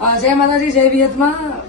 જય માતાજી, જય વિહતમાં.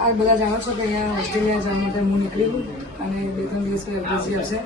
આ બધા જાણો છો કે અહીંયા ઓસ્ટ્રેલિયા જવા માટે હું નીકળી ગયું અને 2-3 દિવસ પછી આવશે.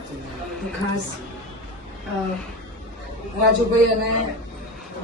તો ખાસ રાજુભાઈ અને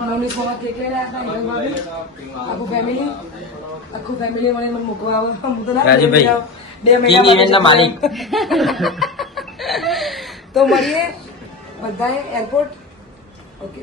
અમની સોમાં કેક લઈને આવ્યા હતા. આખું ફેમિલી મળીને મને મૂકવા આવે. હું તો ના રાજુભાઈ 2 મહિના માલિક. તો મળીએ બધાએ airport. Okay.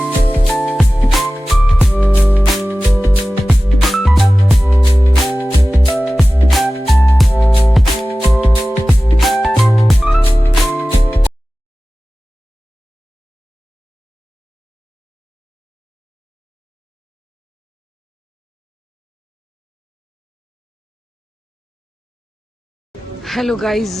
Hello guys,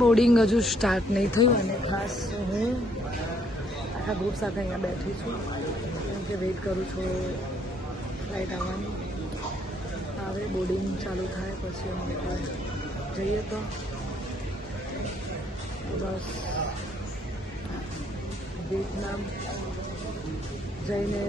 boarding હજુ સ્ટાર્ટ નહીં થયું અને ખાસ હું આખા ગ્રુપ સાથે અહીંયા બેઠી છું કેમ કે વેઇટ કરું છું ફ્લાઇટ આવવાની. હવે બોર્ડિંગ ચાલુ થાય પછી અમે જઈએ તો બસ વિયેતનામ જઈને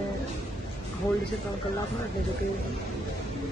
હોલ્ડ છે 3 કલાકનો, એટલે જો કે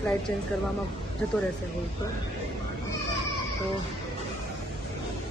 ફ્લાઇટ ચેન્જ કરવામાં જતો રહેશે હોલ્ડ પર. તો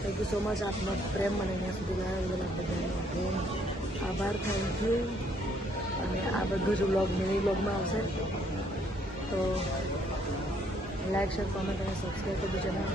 થેન્ક યુ સો મચ, આપનો પ્રેમ મને અહીંયા સુધી લાવ્યો બદલ બધાનો આભાર, થેન્ક યુ. અને આ બધું જ વ્લોગ મિની વ્લોગમાં આવશે, તો લાઈક, શેર, કોમેન્ટ અને સબસ્ક્રાઈબ કરજો ચેનલ.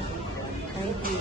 Thank you.